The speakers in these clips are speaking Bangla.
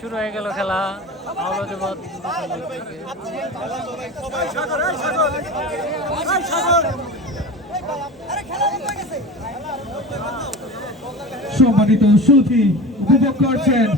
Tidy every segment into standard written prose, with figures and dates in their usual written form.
শুরু হয়ে গেল খেলা। সম্মানিত সুধী উপভোগ করছেন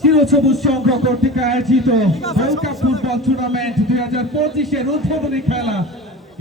চিরসবুজ সংঘ কর্তৃক আয়োজিত ওয়ার্ল্ড কাপ ফুটবল টুর্নামেন্ট 2025-এর উদ্বোধনী খেলা।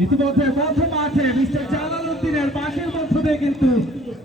ইতিমধ্যে মধ্য মাঠে মিস্টার জালালউদ্দিনের মাঠের মধ্য দিয়ে কিন্তু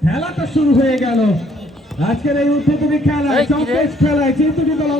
খেলাটা শুরু হয়ে গেল। আজকের এই উদ্বোধনী খেলায় চম্পেশ খেলায় যে দুটি দল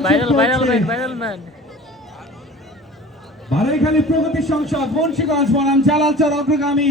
বারৈখালী প্রগতি সংসদ মুন্সিগঞ্জ বনাম জালালচর অগ্রগামী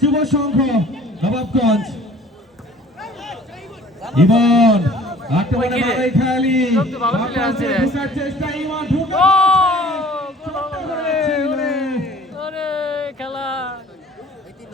যুব সংঘ নবাবগঞ্জ। ইমন আক্রমণে বারৈখালী ঢোকার চেষ্টা, ইমন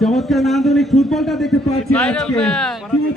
চমৎকার নান্দনিক ফুটবলটা দেখতে পাচ্ছি আজকে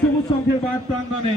সবুজ সংঘের মাঠ প্রাঙ্গণে।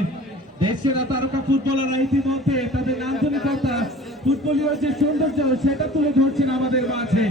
দেশের তারকা ফুটবলাররা ইতিমধ্যে তাদের নান্দনিকতা, ফুটবলীয় যে সৌন্দর্য সেটা তুলে ধরছেন আমাদের মাঝে।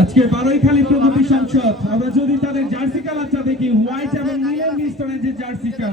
আজকে বারৈখালী প্রগতি সংসদ আমরা যদি তাদের জার্সি কালারটা দেখি, হোয়াইট এবং নীলের মিশ্রণে যে জার্সিটা,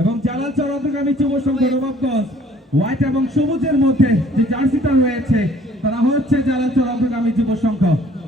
এবং জালালচর অগ্রগামী যুব সংঘ নবাবগঞ্জ হোয়াইট এবং সবুজের মধ্যে যে জার্সিটা রয়েছে, তারা হচ্ছে জালালচর অগ্রগামী যুব সংঘ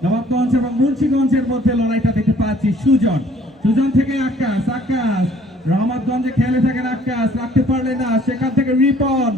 নবাবগঞ্জ এবং মুন্সিগঞ্জের মধ্যে লড়াইটা দেখতে পাচ্ছি। সুজন থেকে আকাশ রহমতগঞ্জে খেলে থাকেন আকাশ, রাখতে পারলেন না, সেখান থেকে রিপন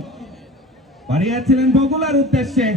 বাড়িয়েছিলেন বগুড়ার উদ্দেশ্যে।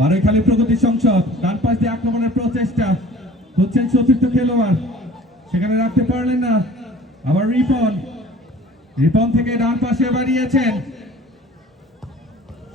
বারৈখালী প্রগতি সংসদ ডান পাশ দিয়ে আক্রমণের প্রচেষ্টা হচ্ছেন চতুর্থ খেলোয়াড়, সেখানে রাখতে পারলেন না, আবার রিপন থেকে ডান পাশে বাড়িয়েছেন,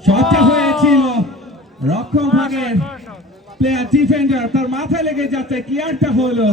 শটটা হয়েছিল রক্ষণ ভাগের প্লেয়ার ডিফেন্ডার, তার মাথায় লেগে যাচ্ছে, ক্লিয়ারটা হলো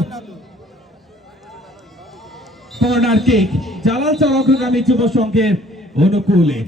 কর্নার কিক জালালচর অগ্রগামী যুব সংঘের অনুকূলে।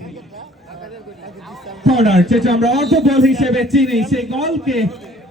কর্নার যেটা আমরা অর্ধ গোল হিসেবে চিনি, সেই গোলকে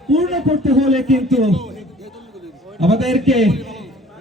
পূর্ণ করতে হলে কিন্তু আমাদেরকে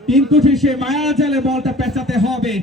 তিন কুঠি সে মায়া জালে বলটা পেঁচাতে হবে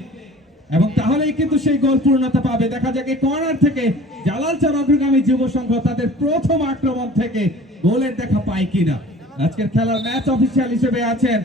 এবং তাহলেই কিন্তু সেই গোল পূর্ণতা পাবে। দেখা যাক এই কর্নার থেকে জালালচর অগ্রগামী যুব সংঘ তাদের প্রথম আক্রমণ থেকে গোলের দেখা পায় কিনা। আজকের খেলার ম্যাচ অফিসিয়াল হিসেবে আছেন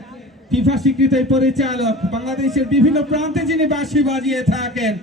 ফিফা স্বীকৃত পরিচালক, বাংলাদেশের বিভিন্ন প্রান্তে যিনি বাঁশি বাজিয়ে থাকেন,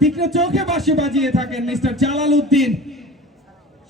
তীক্ষ্ণ চোখে বাঁশি বাজিয়ে থাকেন মিস্টার জালালউদ্দিন।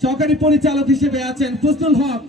সহকারী পরিচালক হিসেবে আছেন ফজলুল হক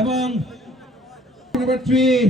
এবং নাম্বার 3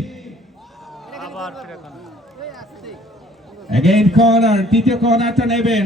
এগেইন কর্নার, দ্বিতীয় কর্নারটা নেবেন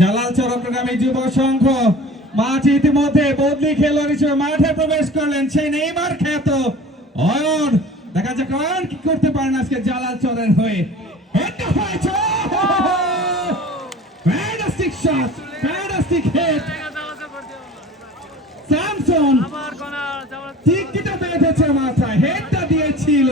জালালচর অগ্রগামী যুব সংঘ। মাঠে ইতিমধ্যে বদলি খেলোয়াড় হিসেবে মাঠে প্রবেশ করলেন সেই নেইমার খ্যাত অয়ন। দেখা যাক অয়ন কি করতে পারেন আজকে জালালচরের হয়ে। এটা হয়েছে fantastic shot, fantastic hit, Samson টিকিটা বেঁধেছে মাথায়, হেডটা দিয়েছিল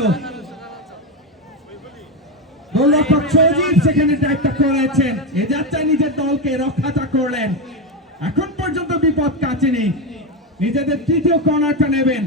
গোলরক্ষক সজীব, সেখানে ড্রাইভটা করেছেন, এ যাত্রায় নিজের দলকে রক্ষাটা করলেন। এখন পর্যন্ত বিপদ কাটেনি। নিজেদের তৃতীয় কর্নারটা নেবেন,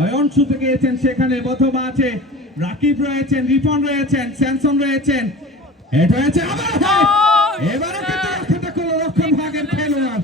অয়ন ছুটে গিয়েছেন সেখানে, প্রথম আছে রাকিব রয়েছেন, রিপন রয়েছেন, স্যামসন রয়েছেন, হেড হয়েছে আবার, এবারও কিন্তু রক্ষাটা করলো রক্ষণ ভাগের খেলোয়াড়।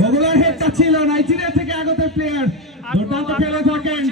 বগুড়ার হেডটা ছিল নাইজেরিয়া থেকে আগত প্লেয়ার, দুর্দান্ত খেলে থাকেন।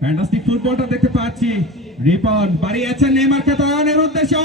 ফ্যান্টাস্টিক ফুটবলটা দেখতে পাচ্ছি। রিপন বাড়িয়েছেন নেইমার কে অয়নের উদ্দেশ্যে,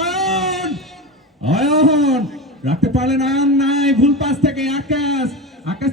অয়ন রাখতে পারলেন, অয়ন নাই, ভুল পাস থেকে আকাশ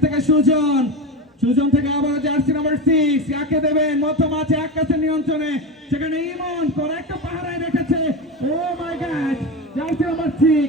থেকে সুজন থেকে আবার জার্সি নাম্বার 6 কাকে দেবেন, মধ্য মাঠে আকাশের নিয়ন্ত্রণে, সেখানে ইমন একটা পাহারায় রেখেছে। ও মাই গড, জার্সি নাম্বার 6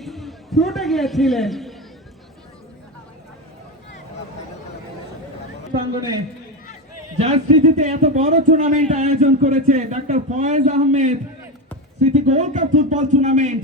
ছুটে গিয়েছিলেন প্রাঙ্গণে। যার স্মৃতিতে এত বড় টুর্নামেন্ট আয়োজন করেছে ডাক্তার ফয়েজ আহমেদ স্মৃতি গোল্ড কাপ ফুটবল টুর্নামেন্ট।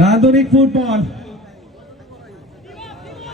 নান্দনিক ফুটবল,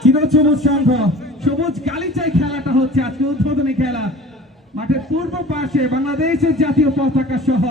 চিরসবুজ সংঘ সবুজ গালিচাই খেলাটা হচ্ছে আজকে উদ্বোধনী খেলা। মাঠের পূর্ব পাশে বাংলাদেশের জাতীয় পতাকা সহ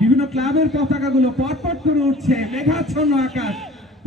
বিভিন্ন ক্লাবের পতাকাগুলো পটপট করে উঠছে, মেঘাচ্ছন্ন আকাশ।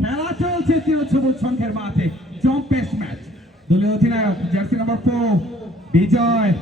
খেলা চলছে চিরসবুজ সংঘের মাঠে, জম্পেশ ম্যাচ। দলীয় অধিনায়ক জার্সি নাম্বার 4 বিজয়।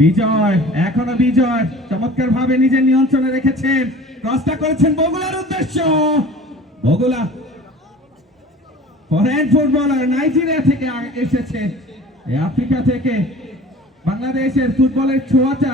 বিজয় এখনো বিজয় চমৎকার ভাবে নিজের নিয়ন্ত্রণে রেখেছেন, ক্রসটা করেছেন বগুড়ার উদ্দেশ্য। বগুড়া ফরেন ফুটবলার নাইজেরিয়া থেকে এসেছে, আফ্রিকা থেকে বাংলাদেশের ফুটবলের ছোঁয়াটা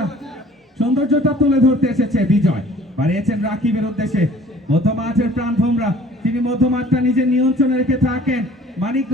সৌন্দর্যটা তুলে ধরতে এসেছে। বিজয় বাড়িয়েছেন রাকিবের উদ্দেশ্যে, মধ্যমাঠের প্রাণ ভোমরা, তিনি মধ্যমাঠটা নিজের নিয়ন্ত্রণে রেখে থাকেন। মানিক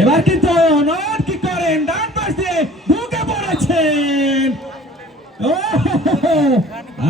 এবার কিন্তু নট কি করেন, ডান পাশ দিয়ে ঢুকে পড়েছেন।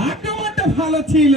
আক্রমণটা ভালো ছিল।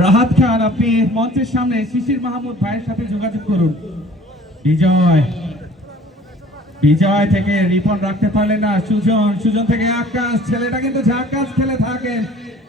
রাহাত খান, আপনি মঞ্চের সামনে শিশির মাহমুদ ভাইয়ের সাথে যোগাযোগ করুন। বিজয়, বিজয় থেকে রিপন রাখতে পারলেন না সুজন, সুজন থেকে আকাশ, ছেলেটা কিন্তু ঝাকাস খেলে থাকেন।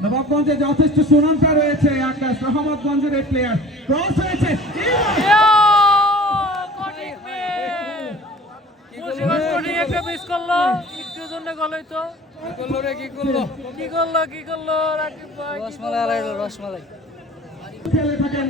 নবাবগঞ্জে যথেষ্ট সুনামটা রয়েছে। আকাশ রহমতগঞ্জের এই প্লেয়ার, ক্রস হয়েছে, খেলে থাকেন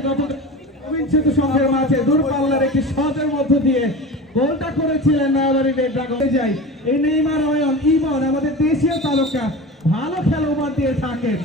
নবীন সেতু সংঘের মাঝে দূরপাল্লার একটি শটের মধ্য দিয়ে গোলটা করেছিলেন নয়াবাড়ির এই ড্রাগন। যাই এই নেইমার অয়ন ইমন আমাদের দেশীয় তারকা, ভালো খেলা উপহার দিয়ে থাকেন।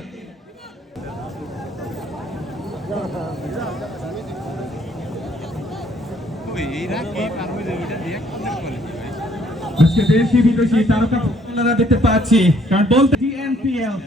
আজকে দেশি বিদেশি তারকা আপনারা দেখতে পাচ্ছি, কারণ বলতে জিএনপিএল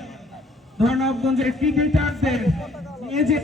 ধর্ণবগঞ্জের ক্রিকেটারদের নিয়ে যে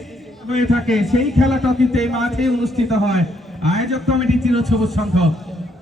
হয়ে থাকে সেই খেলাটাও কিন্তু এই মাঠে অনুষ্ঠিত হয়। আয়োজক কমিটি চিরসবুজ সংঘ,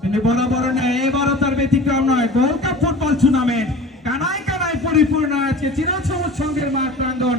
কিন্তু বরাবর নয়, এবারও তার ব্যতিক্রম নয়। গোল্ড কাপ ফুটবল টুর্নামেন্ট কানায় কানায় পরিপূর্ণ আছে চিরসবুজ সংঘের মাঠ প্রাঙ্গণ।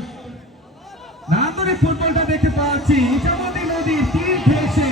নান্দনিক ফুটবলটা দেখতে পাচ্ছি, ইছামতি নদীর তীর ঘেঁষে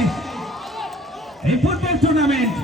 এই ফুটবল টুর্নামেন্ট।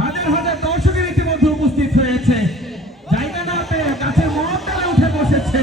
হাজার হাজার দর্শকের ইতিমধ্যে উপস্থিত হয়েছে, জায়গা না পেয়ে গাছের মহত্তালে উঠে বসেছে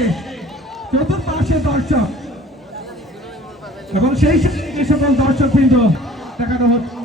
চতুর্পাশে দর্শক, এবং সেই সাথে সকল দর্শক কিন্তু দেখানো হচ্ছে।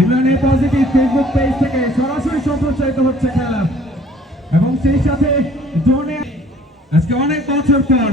ইমরানের পজিটিভ ফেসবুক পেজ থেকে সরাসরি সম্প্রচারিত হচ্ছে খেলা, এবং সেই সাথে জোনে আজকে অনেক বছর পর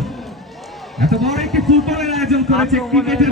এত বড় একটি ফুটবলের আয়োজন করেছে ক্রিকেটের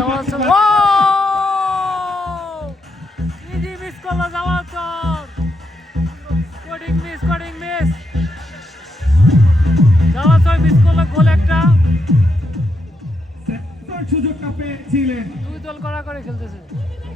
সুযোগটা পেয়েছিলেন, দুই দল করা করে খেলতেছে,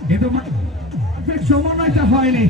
কিন্তু সমন্বয়টা হয়নি।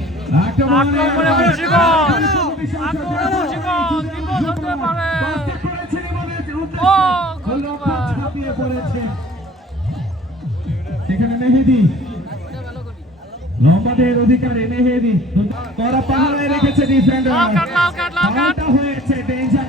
সেখানে মেহেদি লম্বাদের অধিকারে, মেহেদি করা পাহাড়ে রেখেছে ডিফেন্ডার, হয়েছে danger.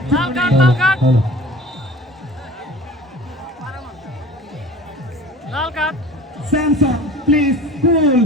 Samson please cool,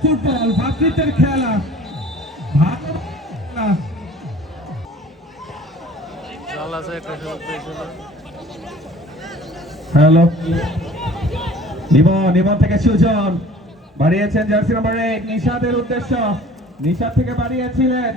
football ভাতৃত্বের খেলা, হ্যালো নিবন থেকে সুজন বাড়িয়েছেন জার্সি নাম্বার 8 নিশাদের উদ্দেশ্য, নিশাদ থেকে বাড়িয়েছিলেন,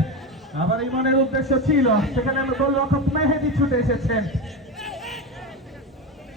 আবার ইমনের উদ্দেশ্য ছিল, সেখানে গোলরক্ষক মেহেদি ছুটে এসেছেন।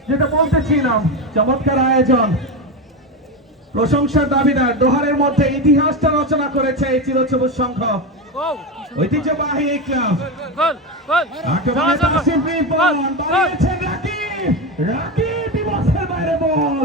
যেটা বলতেছিলাম, চমৎকার আয়োজন, প্রশংসার দাবিদার, দোহারের মধ্যে ইতিহাসটা রচনা করেছে এই চিরসবুজ সংঘ, ঐতিহ্যবাহী এই ক্লাব। রাকিব বিমর্ষের বাইরে বল,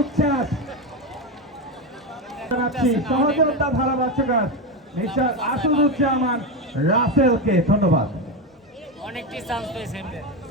উচ্ছ্বাস সহযোগিতা ধারাভাষ্যকার মিস্টার আসাদুজ্জামান রাসেলকে ধন্যবাদ।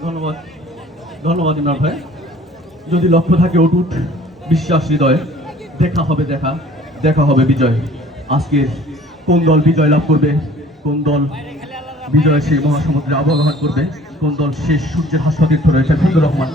ধন্যবাদ, ধন্যবাদ ইমরান ভাই। যদি লক্ষ্য থাকে অটুট বিশ্বাস হৃদয়ে, দেখা হবে দেখা হবে বিজয়। আজকে কোন দল বিজয় লাভ করবে, কোন দল বিজয় সেই মহাসমুদ্রে আবহাওয়া করবে, কোন দল শেষ সূর্যের হাসপাতীর্থ রয়েছে ফিন্দুর রহমান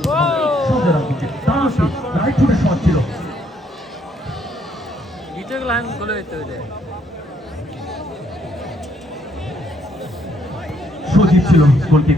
শট ছিল। সজীব ছিল গোলকিপার।